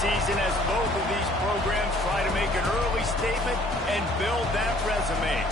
season as both of these programs try to make an early statement and build that resume.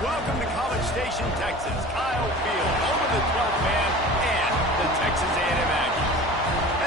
Welcome to College Station, Texas. Kyle Field, home of the 12th man and the Texas A&M Aggies.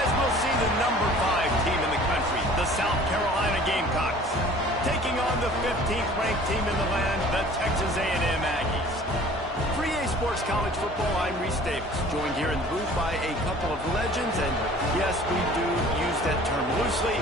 As we'll see the number 5 team in the country, the South Carolina Gamecocks, taking on the 15th ranked team in the land, the Texas A&M Aggies. For EA Sports College Football, I'm Reese Davis, joined here in the booth by a couple of legends, and yes, we do use that term loosely.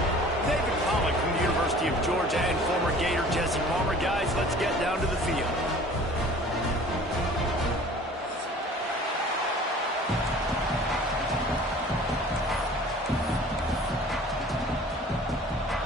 David Pollack from the University of Georgia and former Gator Jesse Palmer. Guys, let's get down to the field.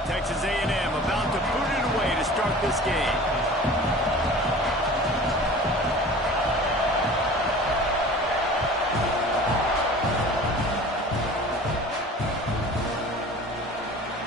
Texas A&M about to boot it away to start this game.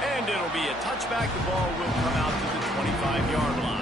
And it'll be a touchback. The ball will come out to the 25-yard line.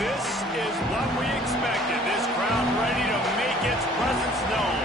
This is what we expected. This crowd ready to make its presence known.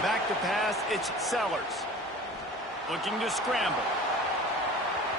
Back to pass, it's Sellers. Looking to scramble.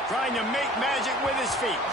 Trying to make magic with his feet.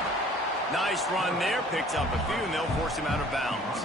Nice run there, picks up a few, and they'll force him out of bounds.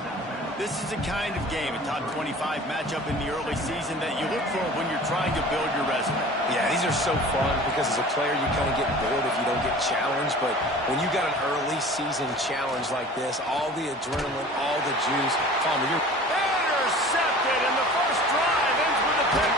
This is a kind of game, a top 25 matchup in the early season that you look for when you're trying to build your resume. Yeah, these are so fun because as a player you kind of get bored if you don't get challenged, but when you got an early season challenge like this, all the adrenaline, all the juice, Palmer, you're... Intercepted, and the first drive ends with a pick.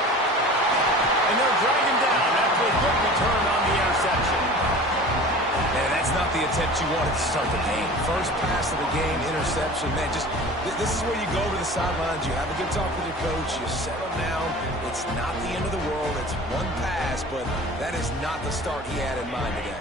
And they'll drag him down after a good return on the interception. Man, that's not the attempt you wanted to start the game. First pass of the game, interception. Man, just this is where you go over the sidelines. You have a good talk with your coach. You settle down. It's not the end of the world. It's one pass, but that is not the start he had in mind today.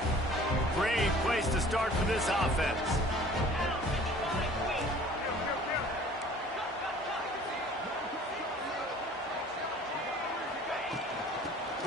Great place to start for this offense.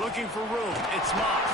Looking for room. It's Moss.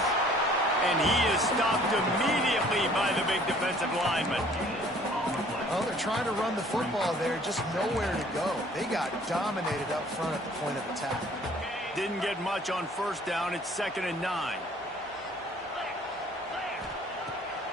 And he is stopped immediately by the big defensive lineman. Well, they're trying to run the football there, just nowhere to go. They got dominated up front at the point of attack. Didn't get much on first down. It's 2nd and 9.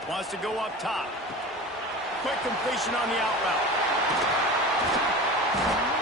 Wants to go up top. Quick completion on the out route.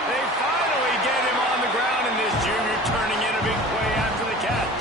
They finally get him on the ground, and this junior turning in a big play after the catch.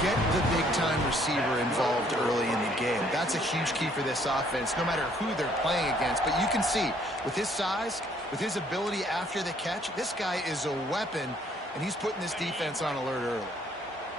Get the big-time receiver involved early in the game. That's a huge key for this offense, no matter who they're playing against. But you can see, with his size, with his ability after the catch, this guy is a weapon, and he's putting this defense on alert early.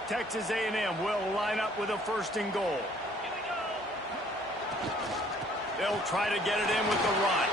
Texas A&M will line up with a 1st and goal. They'll try to get it in with the run.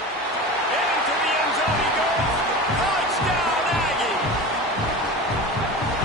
Into the end zone he goes. Touchdown, Aggie!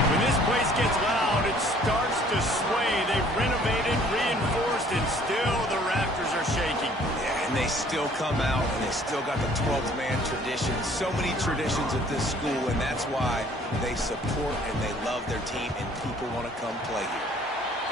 When this place gets loud, it starts to sway. They've renovated, reinforced, and still the rafters are shaking. Yeah, and they still come out, and they still got the 12th man tradition. So many traditions at this school, and that's why they support and they love their team, and people want to come play here.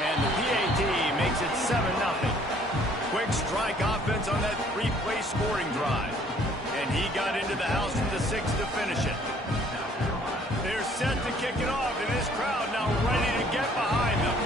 And the PAT makes it 7-0. Quick strike offense on that 3-play scoring drive. And he got into the house from the 6 to finish it. They're set to kick it off, and this crowd now ready to get behind them.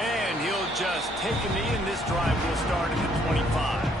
And he'll just take a knee, and this drive will start at the 25.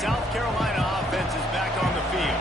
South Carolina offense is back on the field.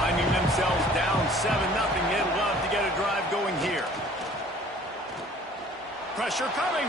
Finding themselves down 7-0. They'd love to get a drive going here. Pressure coming.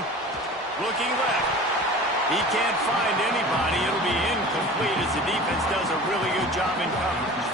Looking left. He can't find anybody. It'll be incomplete as the defense does a really good job in coverage.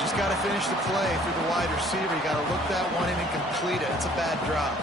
Just got to finish the play through the wide receiver. You got to look that one in and complete it. It's a bad drop.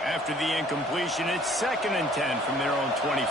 After the incompletion, it's 2nd and 10 from their own 25.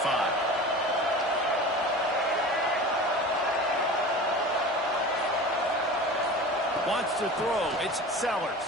Wants to throw. It's Sellers.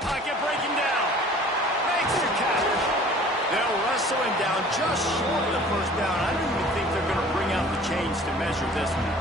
Pocket breaking down. Makes the catch. They'll wrestle him down just short of the first down. I don't even think they're going to bring out the chains to measure this one.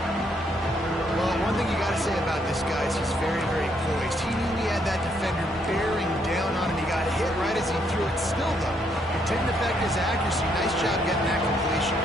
Well, one thing you got to say about this guy is he's very, very poised. He knew he had that defender bearing down on him. He got hit right as he threw it. Still, though, it didn't affect his accuracy. Nice job getting that completion.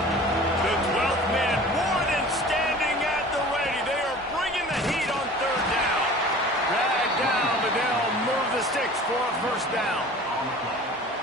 The 12th man, one and standing at the ready. They are bringing the heat on 3rd down. Dragged down, but they'll move the sticks for a 1st down.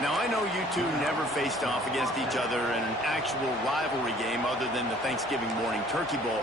Now, I know you two never faced off against each other in an actual rivalry game other than the Thanksgiving morning Turkey Bowl.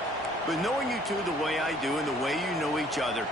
But knowing you two the way I do and the way you know each other,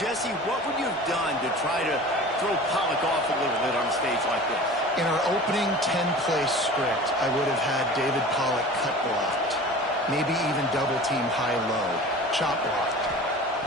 Jesse, what would you have done to try to throw Pollock off a little bit on a stage like this? In our opening 10-play script, I would have had David Pollock cut blocked, maybe even double-team high-low, chop blocked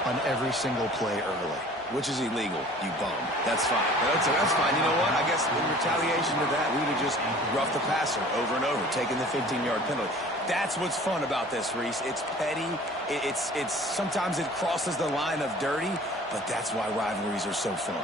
on every single play early. Which is illegal, you bum. That's fine. That's fine. You know what? I guess in retaliation to that, we would have just roughed the passer over and over, taking the 15-yard penalty. That's what's fun about this, Reese. It's petty. It's sometimes it crosses the line of dirty, but that's why rivalries are so fun.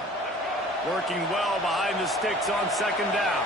Working well behind the sticks on 2nd down.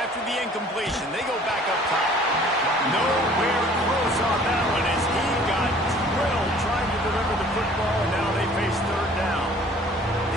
After the incompletion, they go back up top. Nowhere close on that one as he got drilled trying to deliver the football, and now they face 3rd down.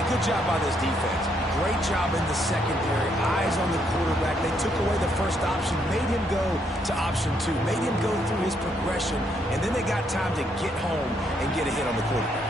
Good job by this defense. Great job in the secondary. Eyes on the quarterback. They took away the first option, made him go to option 2, made him go through his progression, and then they got time to get home and get a hit on the quarterback.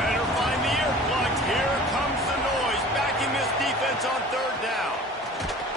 Better find the earplugs. Here comes the noise. Backing this defense on 3rd down.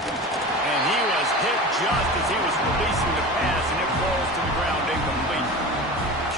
And he was hit just as he was releasing the pass, and it falls to the ground incomplete.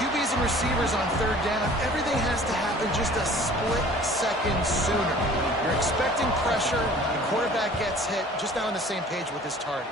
QBs and receivers on 3rd down, everything has to happen just a split second sooner. You're expecting pressure, the quarterback gets hit, just not on the same page with his target.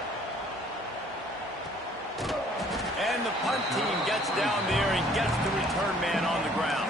And the punt team gets down there and gets the return man on the ground.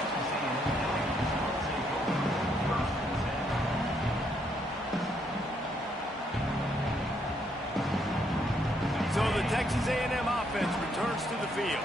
So the Texas A&M offense returns to the field.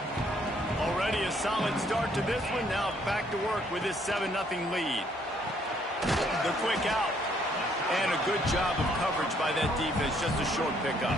Already a solid start to this one. Now back to work with this 7-0 lead. The quick out. And a good job of coverage by that defense. Just a short pickup.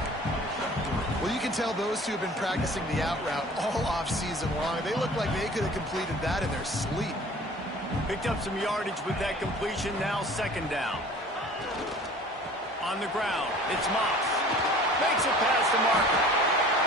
Well, you can tell those two have been practicing the out route all off-season long. They look like they could have completed that in their sleep. Picked up some yardage with that completion. Now 2nd down. On the ground, it's Moss. Makes it past the marker.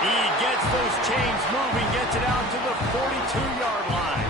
He gets those chains moving, gets it out to the 42-yard line.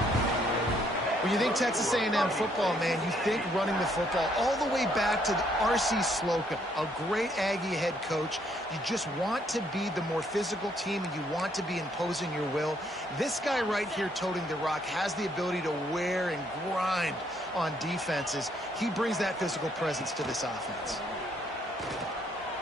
When you think Texas A&M football, man, you think running the football all the way back to R.C. Slocum, a great Aggie head coach. You just want to be the more physical team, and you want to be imposing your will. This guy right here toting the rock has the ability to wear and grind on defenses. He brings that physical presence to this offense.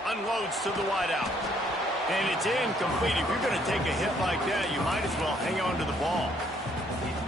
Unloads to the wideout. And it's incomplete. If you're going to take a hit like that, you might as well hang on to the ball.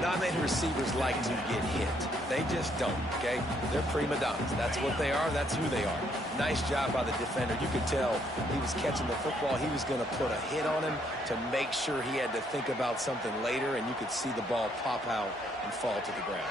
Not many receivers like to get hit. They just don't, okay? They're prima donnas. That's what they are. That's who they are. Nice job by the defender. You could tell he was catching the football. He was going to put a hit on him to make sure he had to think about something later, and you could see the ball pop out and fall to the ground.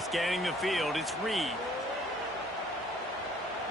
Scanning the field, it's Reed.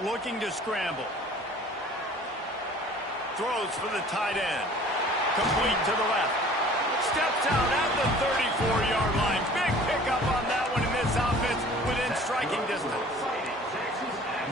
Looking to scramble. Throws for the tight end. Complete to the left. Steps out at the 34-yard line. Big pickup on that one in this offense within striking distance.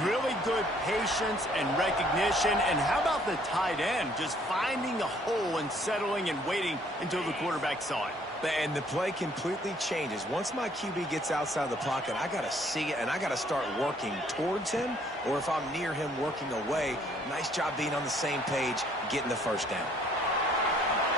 Really good patience and recognition. And how about the tight end just finding a hole and settling and waiting until the quarterback saw it? And the play completely changes. Once my QB gets outside the pocket, I got to see it, and I got to start working towards him, or if I'm near him, working away. Nice job being on the same page, getting the first down.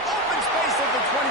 Open space at the 25.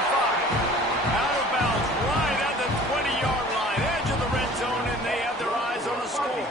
Out of bounds, right at the 20-yard line. Edge of the red zone, and they have their eyes on the score.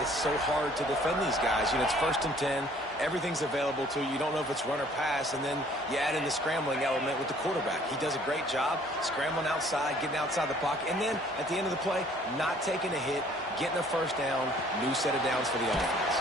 It's so hard to defend these guys. You know, it's 1st and 10. Everything's available to you. You don't know if it's run or pass, and then you add in the scrambling element with the quarterback. He does a great job scrambling outside, getting outside the pocket, and then at the end of the play, not taking a hit, getting a first down, new set of downs for the offense.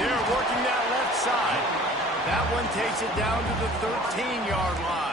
They're working that left side. That one takes it down to the 13-yard line.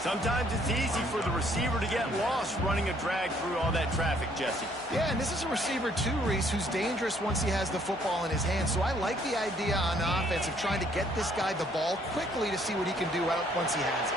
Sometimes it's easy for the receiver to get lost running a drag through all that traffic, Jesse. Yeah, and this is a receiver too, Reese, who's dangerous once he has the football in his hands. So I like the idea on offense of trying to get this guy the ball quickly to see what he can do out once he has it.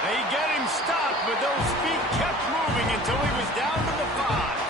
They get him stopped, but those feet kept moving until he was down to the 5.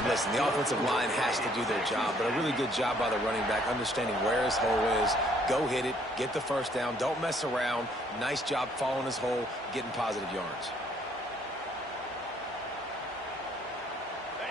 And listen, the offensive line has to do their job, but a really good job by the running back, understanding where his hole is. Go hit it, get the first down, don't mess around. Nice job following his hole, getting positive yards.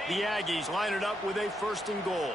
The Aggies line it up with a 1st and goal.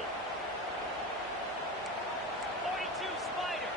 42 Spider.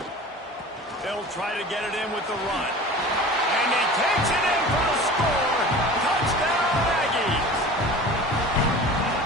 4-2. They'll try to get it in with the run. And he takes it in for the score. Touchdown, Aggies.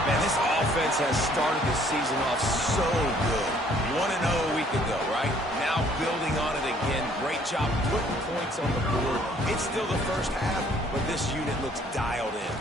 Man, this offense has started the season off so good. 1-0 a week ago, right? Now building on it again. Great job putting points on the board. It's still the first half, but this unit looks dialed in.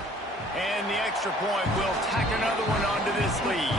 And the extra point will tack another one onto this lead.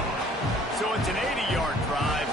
So it's an 80-yard drive,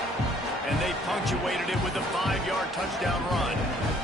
and they punctuated it with a 5-yard touchdown run.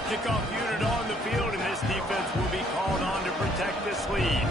Kickoff unit on the field, and this defense will be called on to protect this lead.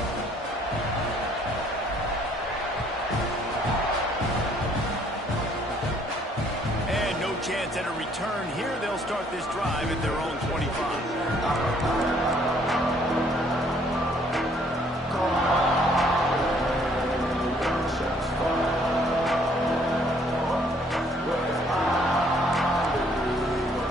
And no chance at a return here. They'll start this drive at their own 25.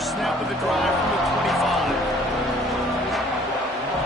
Snap of the drive from the 25.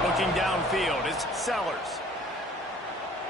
Looking downfield, it's Sellers.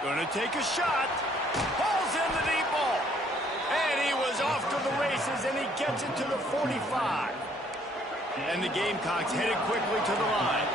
Going to take a shot. Falls in the deep ball. And he was off to the races, and he gets it to the 45. And the Gamecocks headed quickly to the line.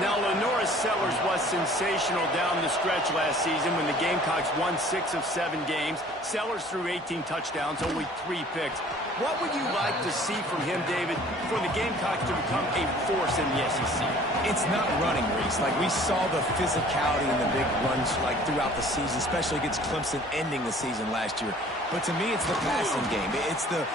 Now, Lenoris Sellers was sensational down the stretch last season when the Gamecocks won 6 of 7 games. Sellers threw 18 touchdowns, only 3 picks. What would you like to see from him, David, for the Gamecocks to become a force in the SEC? It's not running, Reese. Like, we saw the physicality in the big runs, like, throughout the season, especially against Clemson ending the season last year. But to me, it's the passing game. It's the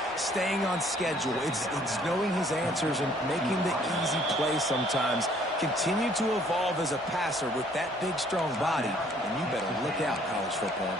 staying on schedule. It's knowing his answers and making the easy play sometimes. Continue to evolve as a passer with that big, strong body, and you better look out, college football.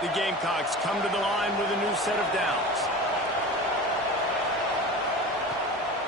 The Gamecocks come to the line with a new set of downs.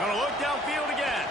Gonna look downfield again.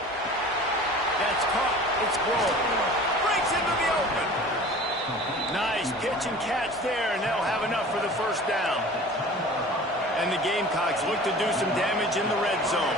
That's caught. It's Grove. Breaks into the open. Nice pitch and catch there, and they'll have enough for the first down. And the Gamecocks look to do some damage in the red zone.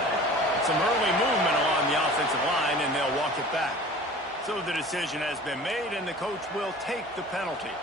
Some early movement along the offensive line, and they'll walk it back. So the decision has been made, and the coach will take the penalty.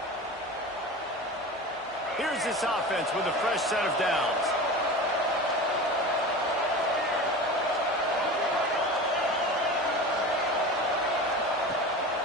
Here's this offense with a fresh set of downs.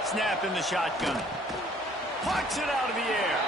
Snap in the shotgun. Pucks it out of the air.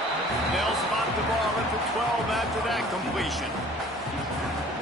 They'll spot the ball at the 12 after that completion.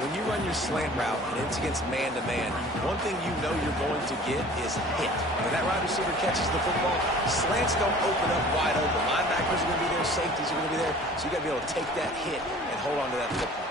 When you run your slant route and it's against man-to-man, one thing you know you're going to get is hit. When that wide receiver catches the football, slants don't open up wide open. Linebackers are going to be there, safeties are going to be there, so you got to be able to take that hit and hold on to that football.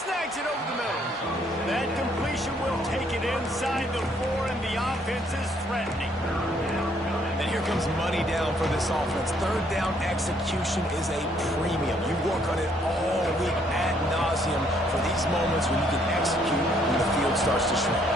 Snags it over the middle. That completion will take it inside the 4, and the offense is threatening. And here comes money down for this offense. Third down execution is a premium. You work on it all week ad nauseum for these moments when you can execute when the field starts to shrink.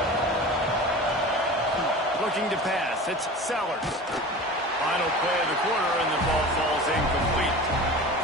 Looking to pass, it's Sellers. Final play of the quarter, and the ball falls incomplete.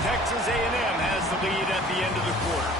Texas A&M has the lead at the end of the quarter.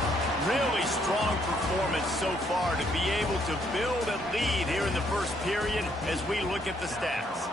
Really strong performance so far to be able to build a lead here in the first period as we look at the stats.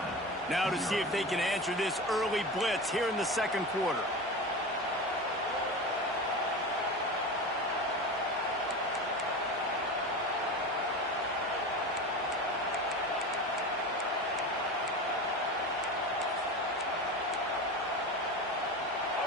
Now to see if they can answer this early blitz here in the second quarter.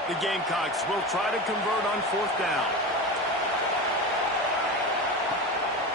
The Gamecocks will try to convert on fourth down.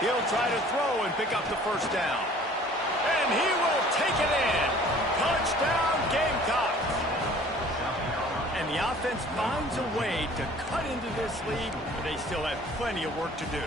He'll try to throw and pick up the first down. And he will take it in. Touchdown, Gamecocks. And the offense finds a way to cut into this lead, but they still have plenty of work to do.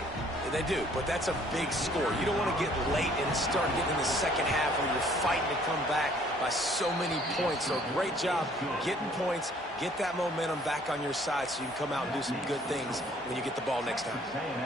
They do, but that's a big score. You don't want to get late and start getting in the second half when you're fighting to come back by so many points. So great job getting points, get that momentum back on your side so you can come out and do some good things when you get the ball next time.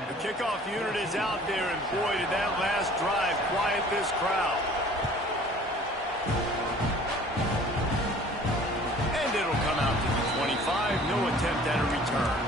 The kickoff unit is out there, and boy, did that last drive quiet this crowd. And it'll come out to the 25, no attempt at a return.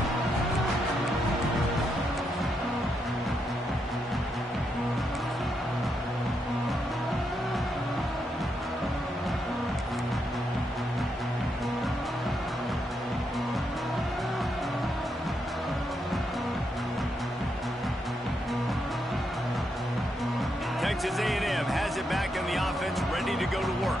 Texas A&M has it back in the offense, ready to go to work.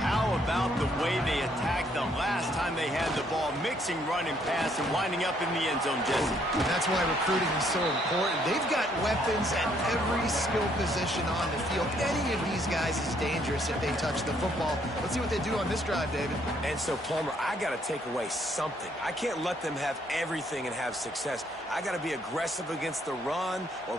How about the way they attacked the last time they had the ball, mixing run and pass and winding up in the end zone, Jesse? That's why recruiting is so important. They've got weapons at every skill position on the field. Any of these guys is dangerous if they touch the football. Let's see what they do on this drive, David. And so, Plummer, I got to take away something. I can't let them have everything and have success. I got to be aggressive against the run or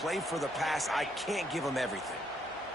play for the pass. I can't give them everything.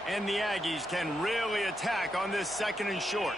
And the Aggies can really attack on this second and short.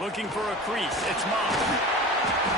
Looking for a crease. It's Moss.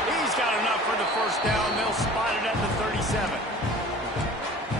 He's got enough for the first down. They'll spot it at the 37.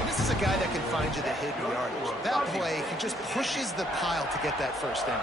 And this is a guy that can find you the hidden yardage. That play, he just pushes the pile to get that first down.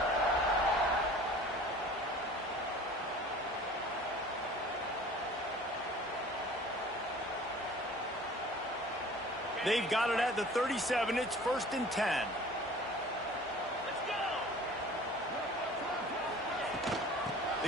They've got it at the 37. It's 1st and 10. Let's go.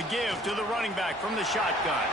The give to the running back from the shotgun.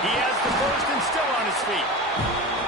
He has the first and still on his feet.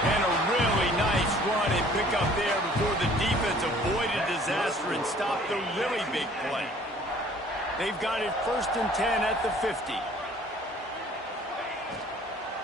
And a really nice run and pick up there before the defense avoided disaster and stopped the really big play. They've got it 1st and 10 at the 50.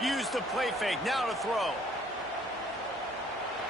Use the play fake. Now to throw.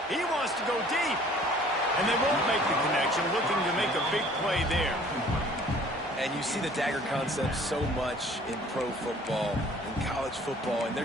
He wants to go deep. And they won't make the connection, looking to make a big play there. And you see the dagger concept so much in pro football, in college football, and they're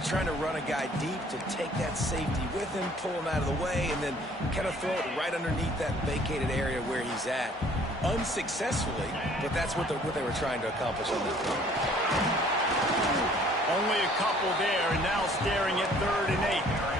trying to run a guy deep to take that safety with him, pull him out of the way, and then kind of throw it right underneath that vacated area where he's at. Unsuccessfully, but that's what they were trying to accomplish on that play. Only a couple there, and now staring at 3rd and 8.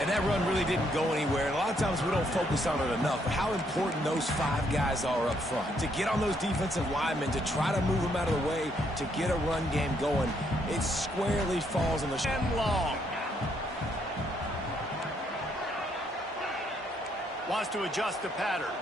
And that run really didn't go anywhere. And a lot of times we don't focus on it enough. But how important those 5 guys are up front. To get on those defensive linemen, to try to move them out of the way, to get a run game going, it squarely falls on the... And long. Wants to adjust the pattern.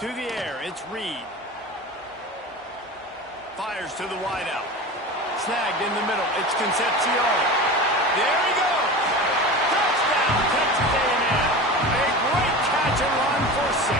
To the air, it's Reed. Fires to the wideout. Snagged in the middle. It's Concepcion. There he goes. Touchdown, Texas A&M. A great catch and run for 6.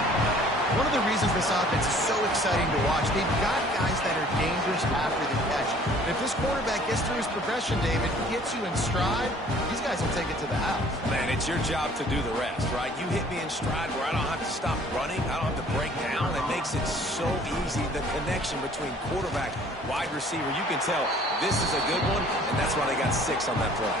One of the reasons this offense is so exciting to watch, they've got guys that are dangerous after the catch. And if this quarterback gets through his progression, David, gets you in stride, these guys will take it to the house. Man, it's your job to do the rest, right? You hit me in stride where I don't have to stop running. I don't have to break down. It makes it so easy see the connection between quarterback, wide receiver. You can tell this is a good one, and that's why they got 6 on that play.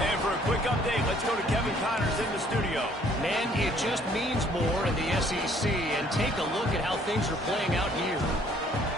And for a quick update, let's go to Kevin Connors in the studio. Man, it just means more in the SEC, and take a look at how things are playing out here.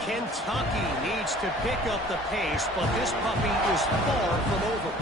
Kentucky needs to pick up the pace, but this puppy is far from over.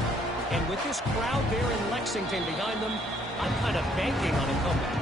And with this crowd there in Lexington behind them, I'm kind of banking on a comeback.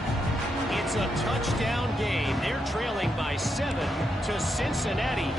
It's a touchdown game. They're trailing by 7 to Cincinnati.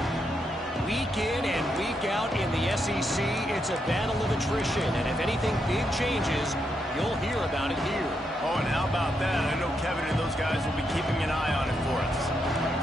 Week in and week out in the SEC, it's a battle of attrition. And if anything big changes, you'll hear about it here. Oh, and how about that? I know Kevin and those guys will be keeping an eye on it for us.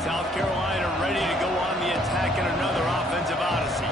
South Carolina ready to go on the attack in another offensive odyssey.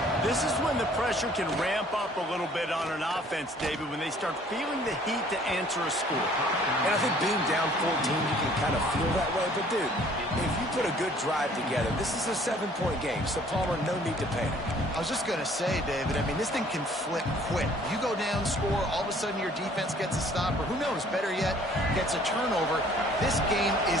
This is when the pressure can ramp up a little bit on an offense, David, when they start feeling the heat to answer a score. And I think being down 14, you can kind of feel that way. But, dude, if you put a good drive together, this is a 7-point game. So, Palmer, no need to panic. I was just going to say, David, I mean, this thing can flip quick. You go down, score, all of a sudden your defense gets a stop, or who knows, better yet, gets a turnover. This game is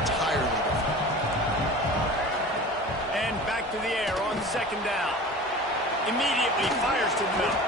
entirely different. And back to the air on second down. Immediately fires to the middle.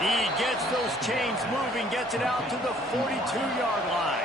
He gets those chains moving, gets it out to the 42-yard line.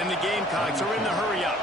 And the Gamecocks are in the hurry-up.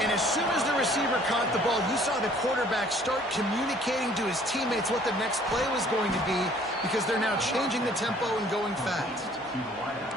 And as soon as the receiver caught the ball, you saw the quarterback start communicating to his teammates what the next play was going to be, because they're now changing the tempo and going fast.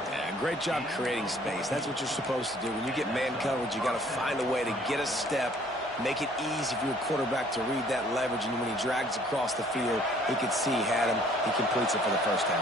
Yeah, great job creating space. That's what you're supposed to do. When you get man coverage, you got to find a way to get a step, make it easy for your quarterback to read that leverage, and when he drags across the field, he can see he had him. He completes it for the first down.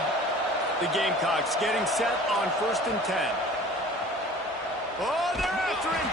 The Gamecocks getting set on 1st and 10. Oh, they're after him.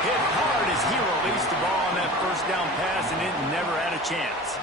Hit hard as he released the ball on that first down pass, and it never had a chance.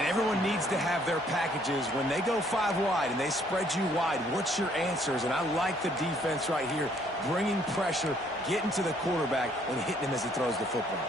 And everyone needs to have their packages. When they go 5 wide and they spread you wide, what's your answers? And I like the defense right here, bringing pressure, getting to the quarterback, and hitting him as he throws the football.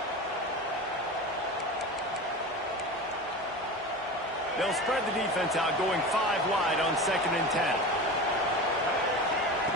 They'll spread the defense out, going 5 wide on 2nd and 10.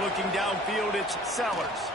Looking downfield, it's Sellers.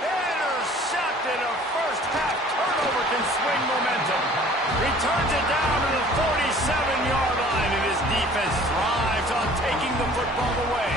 Intercepted. A first-half turnover can swing momentum. Returns it down to the 47-yard line, and his defense thrives on taking the football away.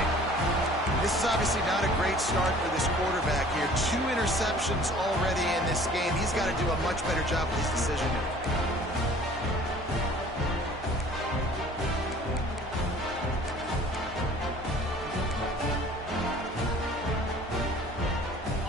This is obviously not a great start for this quarterback here. 2 interceptions already in this game. He's got to do a much better job with his decision making.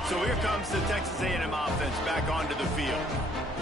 So here comes the Texas A&M offense back onto the field.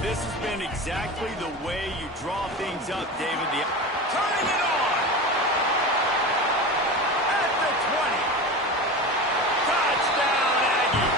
This has been exactly the way you draw things up, David. Turning it on! At the 20. Touchdown, Aggie!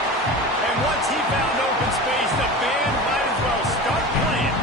And once he found open space, the band might as well start playing.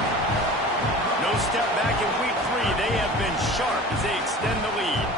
No step back in week 3. They have been sharp as they extend the lead.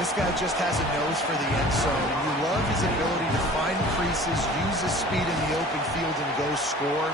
This guy just has a nose for the end zone, and you love his ability to find creases, use his speed in the open field, and go score.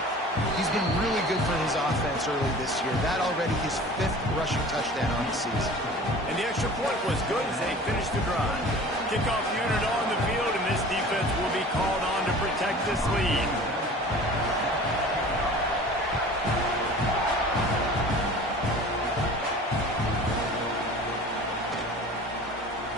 He's been really good for his offense early this year. That already his 5th rushing touchdown on the season. And the extra point was good as they finished the drive. Kickoff unit on the field, and this defense will be called on to protect this lead.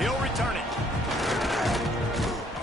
He'll return it.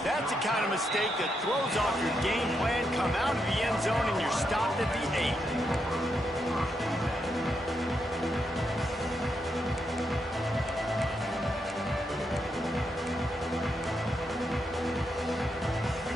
That's the kind of mistake that throws off your game plan. Come out of the end zone and you're stopped at the 8.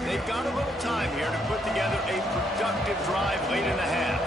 They've got a little time here to put together a productive drive late in the half.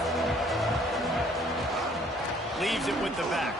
Leaves it with the back.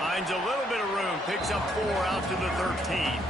Finds a little bit of room, picks up 4 out to the 13.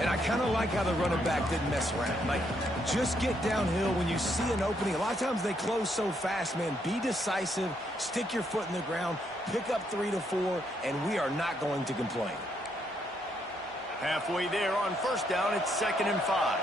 And I kind of like how the running back didn't mess around. Like, just get downhill when you see an opening. A lot of times they close so fast, man. Be decisive, stick your foot in the ground, pick up 3 to 4, and we are not going to complain. Halfway there on 1st down, it's 2nd and 5.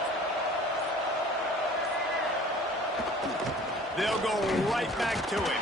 They'll go right back to him.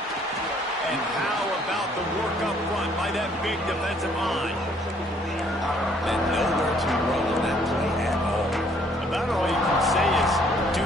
And how about the work up front by that big defensive line? And nowhere to run on that play at all. About all you can say is do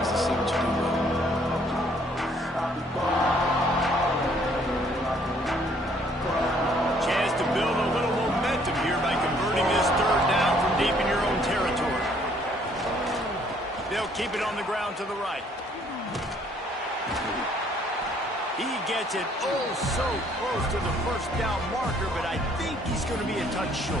He gets it oh so close to the first down marker, but I think he's going to be a touch short.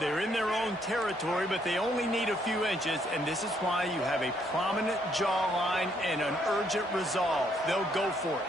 They're in their own territory, but they only need a few inches, and this is why you have a prominent jawline and an urgent resolve. They'll go for it.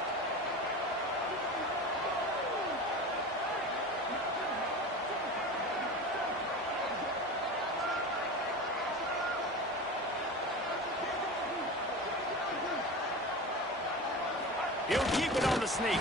He'll keep it on the sneak.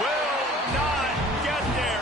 Will not get there.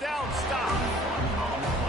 Down, stop.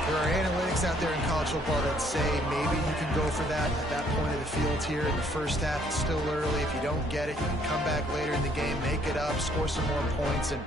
There are analytics out there in college football that say maybe you can go for that at that point of the field here in the first half. It's still early. If you don't get it, you can come back later in the game, make it up, score some more points, and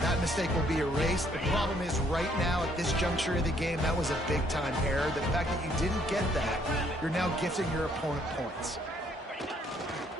that mistake will be erased. The problem is right now at this juncture of the game, that was a big-time error. The fact that you didn't get that, you're now gifting your opponent points.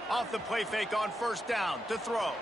Off the play fake on first down to throw.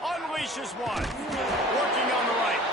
Unleashes one. Working on the right.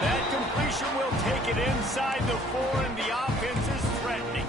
That completion will take it inside the 4, and the offense is threatening.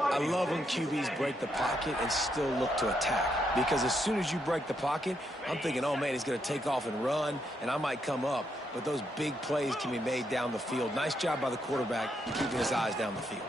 I love when QBs break the pocket and still look to attack. Because as soon as you break the pocket, I'm thinking, oh, man, he's going to take off and run, and I might come up. But those big plays can be made down the field. Nice job by the quarterback keeping his eyes down the field.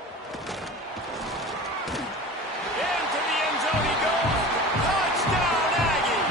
Into the end zone he goes. Touchdown, Aggie!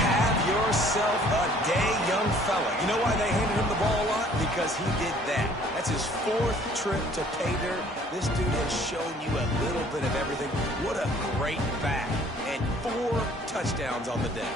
Have yourself a day, young fella. You know why they handed him the ball a lot? Because he did that. That's his 4th trip to pay dirt. This dude has shown you a little bit of everything. What a great back. And 4 touchdowns on the day.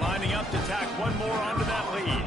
Lining up to tack one more onto that lead.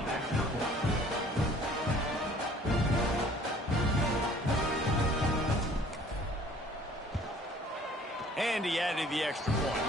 And he added the extra point.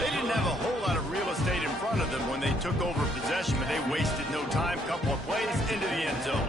They didn't have a whole lot of real estate in front of them when they took over possession, but they wasted no time. Couple of plays into the end zone.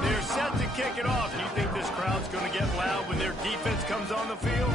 They're set to kick it off. You think this crowd's going to get loud when their defense comes on the field?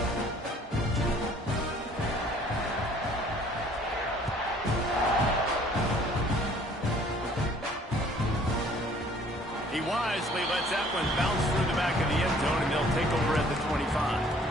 He wisely lets that one bounce through the back of the end zone, and they'll take over at the 25.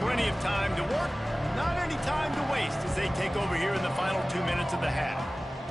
Plenty of time to work, not any time to waste as they take over here in the final 2 minutes of the half.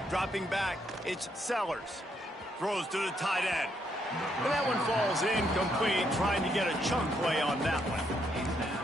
Dropping back, it's Sellers. Throws to the tight end. And that one falls incomplete, trying to get a chunk play on that one.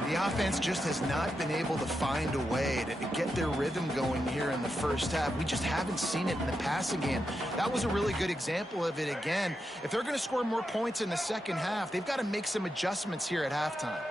The offense just has not been able to find a way to get their rhythm going here in the first half. We just haven't seen it in the passing game. That was a really good example of it again. If they're going to score more points in the second half, they've got to make some adjustments here at halftime.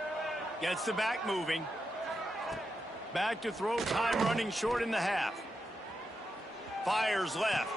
Gets the back moving. Back to throw, time running short in the half. Fires left.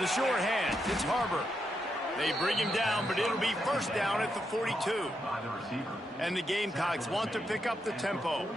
The short hand, it's Harbor. They bring him down, but it'll be first down at the 42. And the Gamecocks want to pick up the tempo.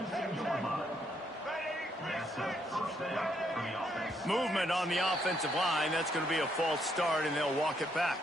Movement on the offensive line. That's going to be a false start, and they'll walk it back.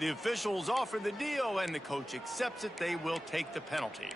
The officials offer the deal, and the coach accepts it. They will take the penalty.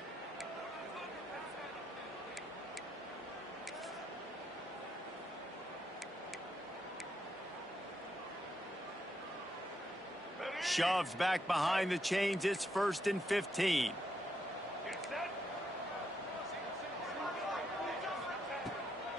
Shoved back behind the chains. It's 1st and 15.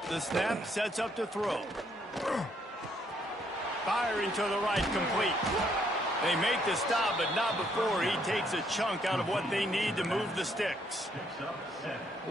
The snap sets up to throw. Firing to the right, complete. They make the stop, but not before he takes a chunk out of what they need to move the sticks.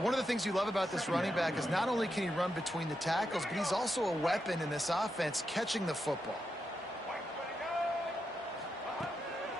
One of the things you love about this running back is not only can he run between the tackles, but he's also a weapon in this offense catching the football.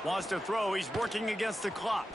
Wants to throw. He's working against the clock.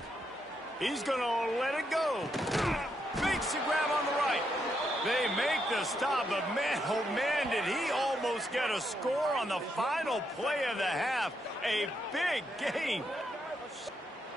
He's going to let it go. Makes the grab on the right. They make the stop, but man, oh man, did he almost get a score on the final play of the half. A big game.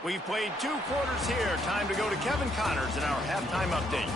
We've played 2 quarters here. Time to go to Kevin Connors in our halftime update.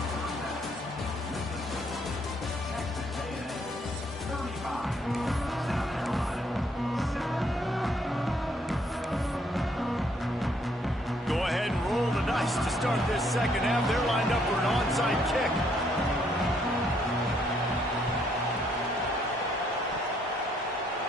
Go ahead and roll the dice to start this second half. They're lined up for an onside kick.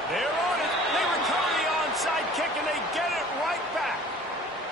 They're on it. They recover the onside kick, and they get it right back.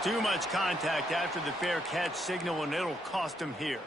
Too much contact after the fair catch signal, and it'll cost them here.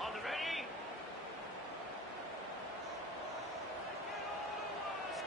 On the ready.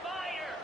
Fire.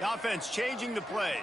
The offense changing the play.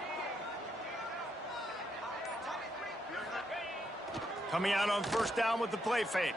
Coming out on first down with the play fake.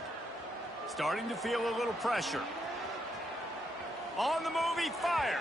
Starting to feel a little pressure. On the move, he fires.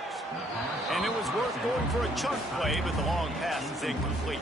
And it was worth going for a chunk play, but the long pass is incomplete.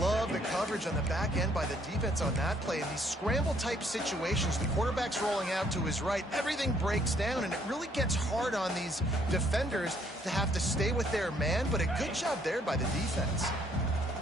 Love the coverage on the back end by the defense on that play. In these scramble-type situations, the quarterback's rolling out to his right. Everything breaks down, and it really gets hard on these defenders to have to stay with their man, but a good job there by the defense.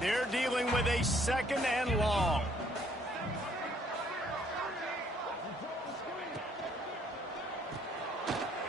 They're dealing with a second and long.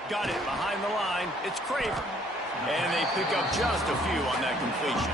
Got it behind the line. It's Craver. And they pick up just a few on that completion.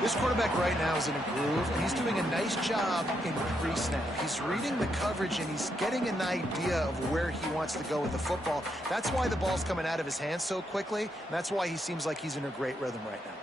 This quarterback right now is in a groove, and he's doing a nice job in pre-snap. He's reading the coverage, and he's getting an idea of where he wants to go with the football. That's why the ball's coming out of his hands so quickly, and that's why he seems like he's in a great rhythm right now.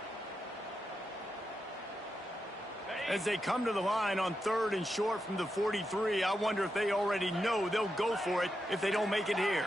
As they come to the line on 3rd and short from the 43, I wonder if they already know they'll go for it if they don't make it here.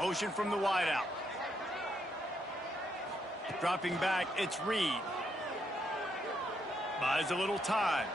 Motion from the wideout. Dropping back, it's Reed. Buys a little time.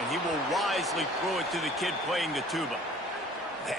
And he will wisely throw it to the kid playing the tuba.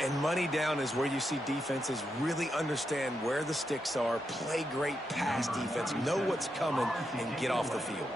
And money down is where you see defenses really understand where the sticks are, play great pass defense, know what's coming, and get off the field.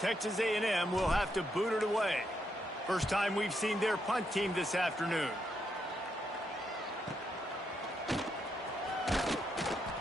Texas A&M will have to boot it away. First time we've seen their punt team this afternoon.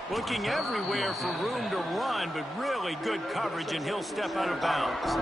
Looking everywhere for room to run, but really good coverage, and he'll step out of bounds.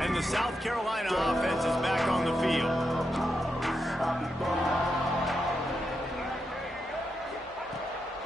And the South Carolina offense is back on the field.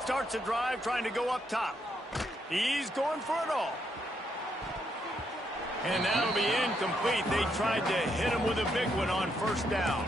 Starts a drive trying to go up top. He's going for it all. And that'll be incomplete. They tried to hit him with a big one on first down.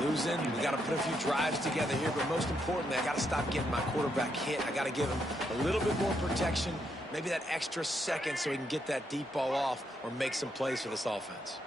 We're losing. We got to put a few drives together here, but most importantly, I got to stop getting my quarterback hit. I got to give him a little bit more protection, maybe that extra second so he can get that deep ball off or make some plays for this offense.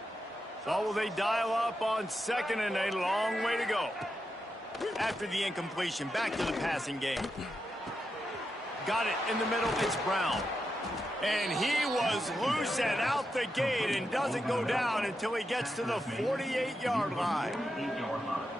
So will they dial up on second, and a long way to go. After the incompletion, back to the passing game. Got it in the middle, it's Brown. And he was loose and out the gate and doesn't go down until he gets to the 48-yard line.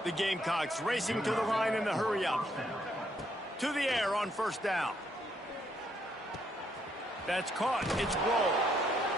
The Gamecocks racing to the line in the hurry-up. To the air on first down. That's caught. It's rolled.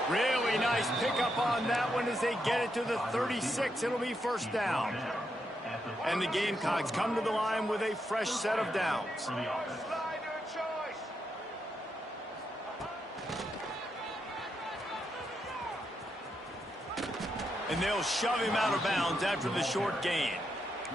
Really nice pickup on that one as they get it to the 36. It'll be first down. And the Gamecocks come to the line with a fresh set of downs. And they'll shove him out of bounds after the short gain.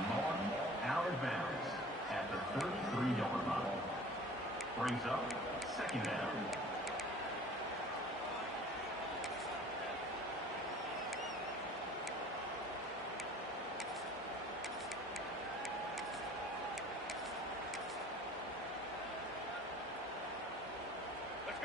Martin out of bounds at the 33-yard line. Brings up second down.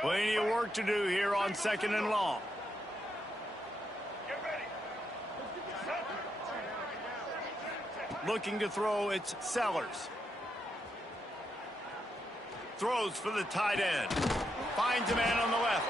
Plenty of work to do here on 2nd and long. Looking to throw, it's Sellers. Throws for the tight end. Finds a man on the left.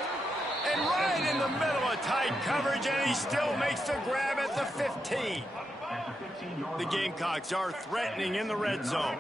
And right in the middle of tight coverage, and he still makes the grab at the 15. The Gamecocks are threatening in the red zone.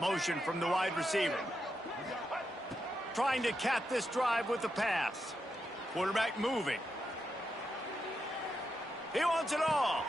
Motion from the wide receiver. Trying to cap this drive with the pass. Quarterback moving. He wants it all.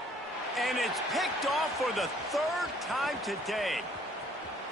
And it's picked off for the 3rd time today.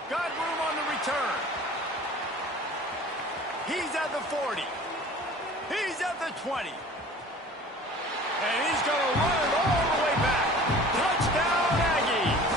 Got room on the return. He's at the 40. He's at the 20. And he's going to run it all the way back. Touchdown, Aggies.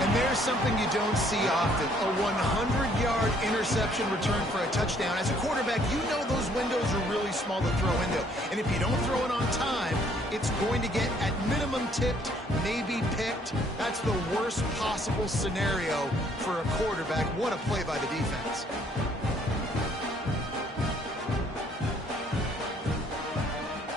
And there's something you don't see often, a 100-yard interception return for a touchdown. As a quarterback, you know those windows are really small to throw into. And if you don't throw it on time, it's going to get at minimum tipped, maybe picked. That's the worst possible scenario for a quarterback. What a play by the defense.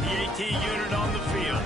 The AT unit on the field.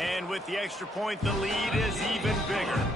And with the extra point, the lead is even bigger.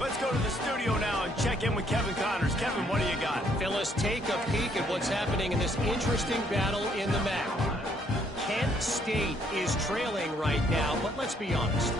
Let's go to the studio now and check in with Kevin Connors. Kevin, what do you got? Phyllis, take a peek at what's happening in this interesting battle in the MAC. Kent State is trailing right now, but let's be honest.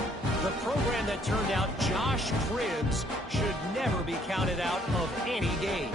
The program that turned out Josh Cribbs should never be counted out of any game.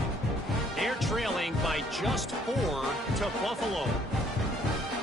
They're trailing by just 4 to Buffalo.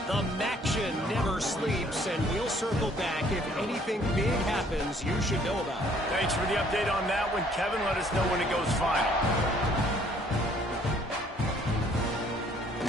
The Maction never sleeps, and we'll circle back if anything big happens you should know about. Thanks for the update on that one, Kevin. Let us know when it goes final.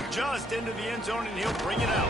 Just into the end zone, and he'll bring it out.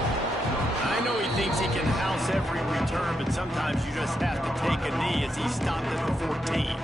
I know he thinks he can house every return, but sometimes you just have to take a knee as he stopped at the 14.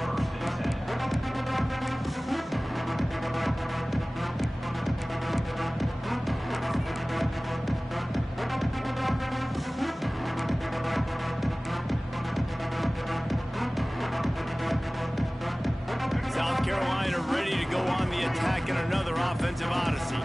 South Carolina ready to go on the attack in another offensive odyssey.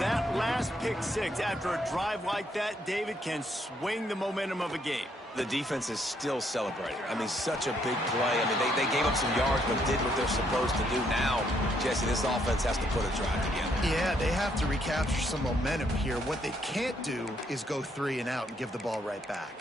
That last pick six after a drive like that, David, can swing the momentum of a game. The defense is still celebrating. I mean, such a big play. I mean, they gave up some yards but did what they're supposed to do. Now, Jesse, this offense has to put a drive together. Yeah, they have to recapture some momentum here. What they can't do is go 3 and out and give the ball right back.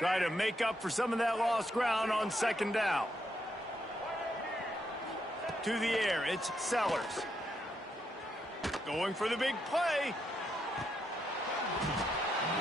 Try to make up for some of that lost ground on 2nd down. To the air, it's Sellers. Going for the big play.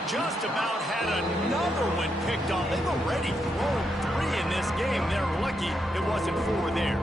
Just about had another one picked off. They've already thrown 3 in this game. They're lucky it wasn't 4 there.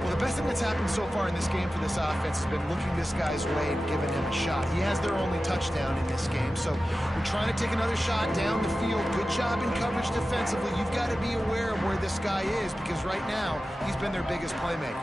Well, the best thing that's happened so far in this game for this offense has been looking this guy's way and giving him a shot. He has their only touchdown in this game, so we're trying to take another shot down the field. Good job in coverage defensively. You've got to be aware of where this guy is because right now he's been their biggest playmaker.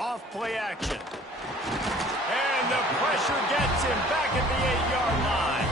Off play action. And the pressure gets him back at the 8-yard line.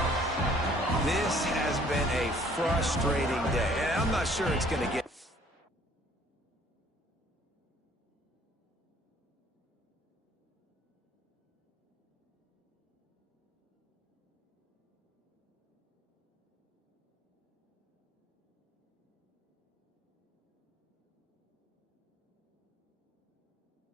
This has been a frustrating day, and I'm not sure it's going to get...